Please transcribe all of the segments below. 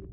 Hey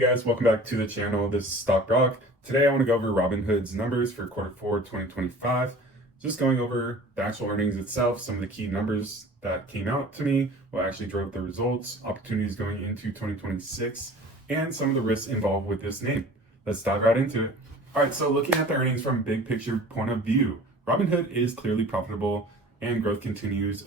guys, welcome back to the channel. This is Stock Rock. Today I want to go over Robinhood's numbers for Q4 2025. Just going over the actual earnings itself, some of the key numbers that came out to me, what actually drove the results, opportunities going into 2026, and some of the risks involved with this name. Let's dive right into it. All right, so looking at the earnings from a big picture point of view, Robinhood is clearly profitable and growth continues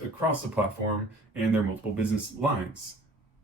across the platform and their multiple business lines.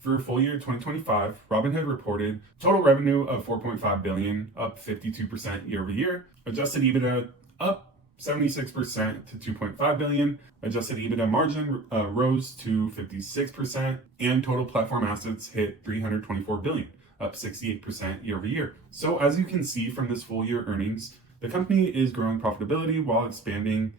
For full year 2025, Robinhood reported total revenue of $4.5 billion, up 52% year over year. Adjusted EBITDA up 76% to $2.5 billion. Adjusted EBITDA margin rose to 56%, and total platform assets hit $324 billion, up 68% year over year. So as you can see from this full year earnings, the company is growing profitability while expanding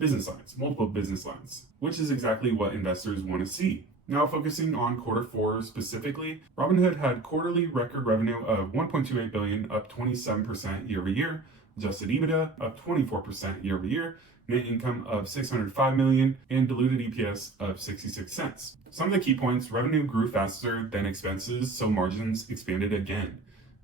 business lines, multiple business lines, which is exactly what investors want to see. Now focusing on Q4 specifically, Robinhood had quarterly record revenue of $1.28 billion, up 27% year over year, adjusted EBITDA up 24% year over year, net income of $605 million, and diluted EPS of 66 cents. Some of the key points: revenue grew faster than expenses, so margins expanded again.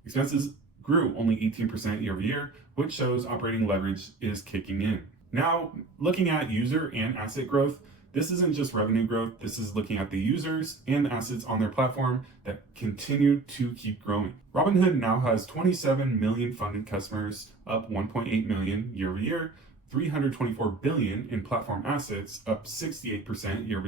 Expenses grew only 18% year over year, which shows operating leverage is kicking in. Now, looking at user and asset growth, this isn't just revenue growth, this is looking at the users and the assets on their platform that continue to keep growing. Robinhood now has 27 million funded customers, up 1.8 million year over year, 324 billion in platform assets, up 68% year over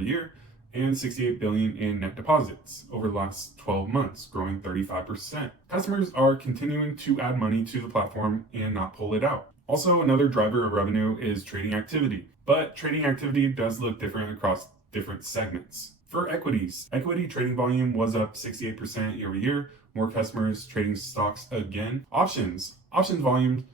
year, and 68 billion in net deposits over the last 12 months, growing 35%. Customers are continuing to add money to the platform and not pull it out. Also, another driver of revenue is trading activity. But trading activity does look different across different segments. For equities, equity trading volume was up 68% year over year, more customers trading stocks again. Options volume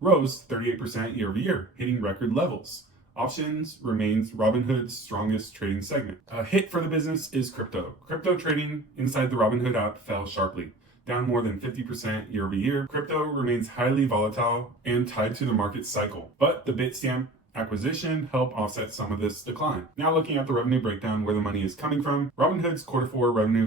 rose 38% year over year, hitting record levels. Options remains Robinhood's strongest trading segment. A hit for the business is crypto. Crypto trading inside the Robinhood app fell sharply, down more than 50% year over year. Crypto remains highly volatile and tied to the market cycle, but the Bitstamp acquisition helped offset some of this decline. Now looking at the revenue breakdown, where the money is coming from, Robinhood's Q4 revenue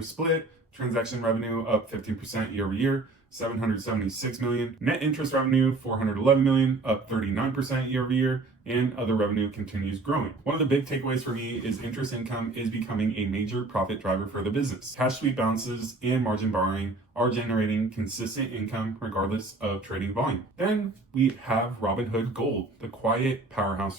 split: transaction revenue up 15% year over year, $776 million. Net interest revenue, $411 million, up 39% year over year, and other revenue continues growing. One of the big takeaways for me is interest income is becoming a major profit driver for the business. Cash sweep balances and margin borrowing are generating consistent income regardless of trading volume. Then we have Robinhood Gold, the quiet powerhouse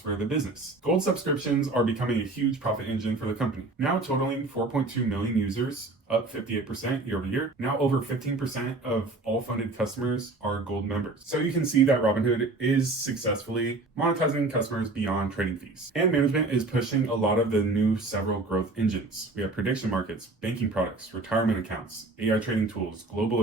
for the business. Gold subscriptions are becoming a huge profit engine for the company, now totaling 4.2 million users, up 58% year over year. Now over 15% of all funded customers are Gold members. So you can see that Robinhood is successfully monetizing customers beyond trading fees. And management is pushing a lot of the new several growth engines. We have prediction markets, banking products, retirement accounts, AI trading tools, global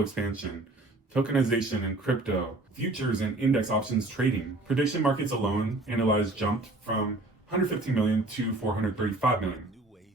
expansion, tokenization and crypto, futures and index options trading. Prediction markets alone, analyzed, jumped from 115 million to 435 million.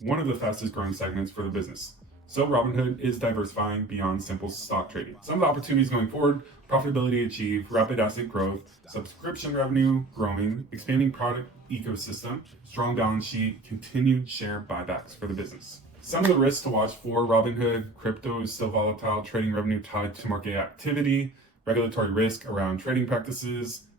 One of the fastest growing segments for the business. So Robinhood is diversifying beyond simple stock trading. Some of the opportunities going forward: profitability achieved, rapid asset growth, subscription revenue growing, expanding product ecosystem, strong balance sheet, continued share buybacks for the business. Some of the risks to watch for Robinhood: crypto is still volatile, trading revenue tied to market activity, regulatory risk around trading practices,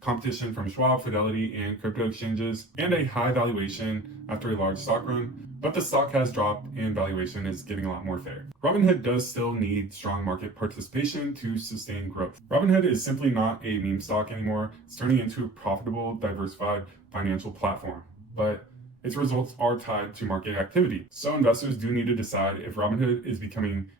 competition from Schwab, Fidelity, and crypto exchanges, and a high valuation after a large stock run. But the stock has dropped and valuation is getting a lot more fair. Robinhood does still need strong market participation to sustain growth. Robinhood is simply not a meme stock anymore. It's turning into a profitable, diversified financial platform. But its results are tied to market activity. So investors do need to decide if Robinhood is becoming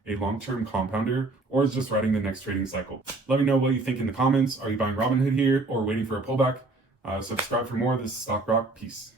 a long-term compounder or is just riding the next trading cycle. Let me know what you think in the comments. Are you buying Robinhood here or waiting for a pullback? Subscribe for more. This is Stock Rock. Peace.